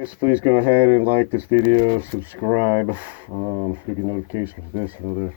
Please go ahead and like this video, subscribe, get notifications for this and other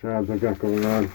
jobs I've got going on.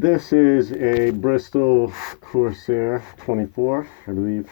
This is a Bristol Corsair 24, I believe.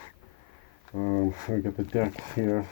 We got the deck here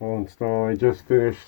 all installed. I just finished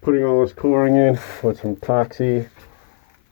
putting all this coring in with some epoxy.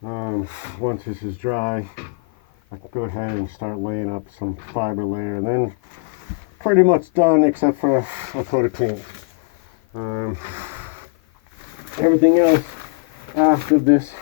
Once this is dry, I can go ahead and start laying up some fiber layer, and then pretty much done except for a coat of paint. Everything else after this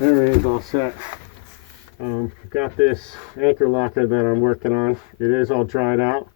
area is all set. Got this anchor locker that I'm working on. It is all dried out.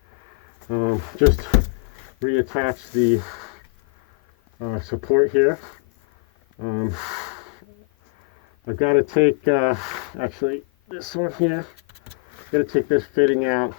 Just reattach the support here. I've got to take actually this one here. Got to take this fitting out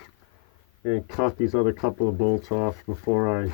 and cut these other couple of bolts off before I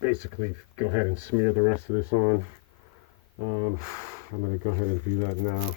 basically go ahead and smear the rest of this on. I'm going to go ahead and do that now.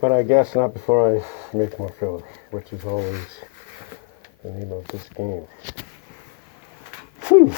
But I guess not before I make more filler, which is always the name of this game. Whew.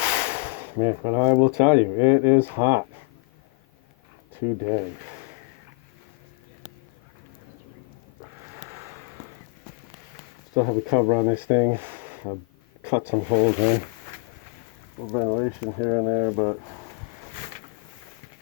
Man, but I will tell you, it is hot today. Still have a cover on this thing. I've cut some holes in. A little ventilation here and there, but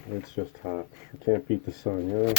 it's just hot. You can't beat the sun, you know?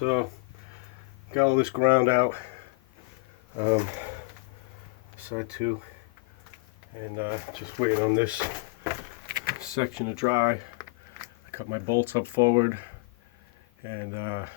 So, got all this ground out, side two, and just waiting on this section to dry. I cut my bolts up forward, and I'm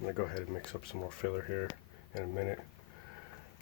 gonna go ahead and mix up some more filler here in a minute.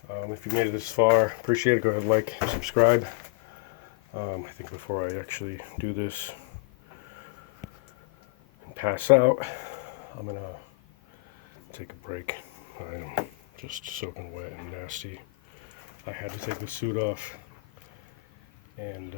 If you made it this far, appreciate it. Go ahead and like, subscribe. I think before I actually do this pass out, I'm gonna take a break. I'm just soaking wet and nasty. I had to take the suit off, and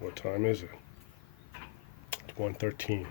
what time is it? It's 1:13,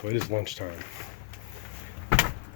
so it is lunchtime.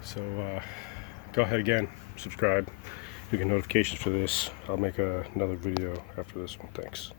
So go ahead again, subscribe, you get notifications for this. I'll make another video after this one. Thanks.